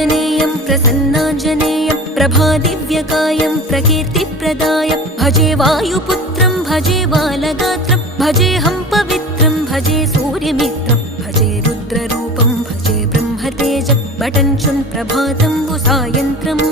आञ्जनेयं प्रसन्नाञ्जनेयं प्रभादिव्यकायं प्रकीर्तिप्रदाय भजे वायुपुत्रं भजे बालगात्रं भजेऽहं पवित्रं भजे सूर्यमित्रं भजे रुद्ररूपं भजे ब्रह्मतेज बटञ्चुन् प्रभातं सायन्त्रम्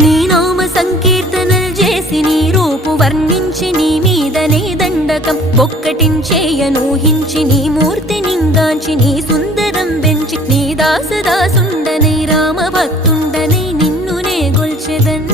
నీ నామ సంకీర్తనలు చేసి నీ రూపు వర్ణించి నీ మీదనే దండకం ఒక్కటించేయనూహించి నీ మూర్తి నింగాంచి నీ సుందరం పెంచి నీ దాసదాసుండనై రామభక్తుండనై నిన్నునే గొల్చెదన్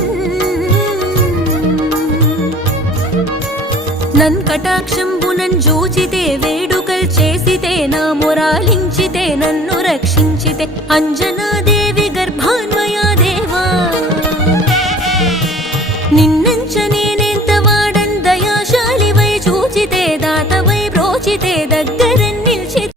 నన్ కటాక్షంబునన్ జూచితే వేడుకల్ చేసితే నా మొరాలించితే నన్ను రక్షించితే అంజనాదే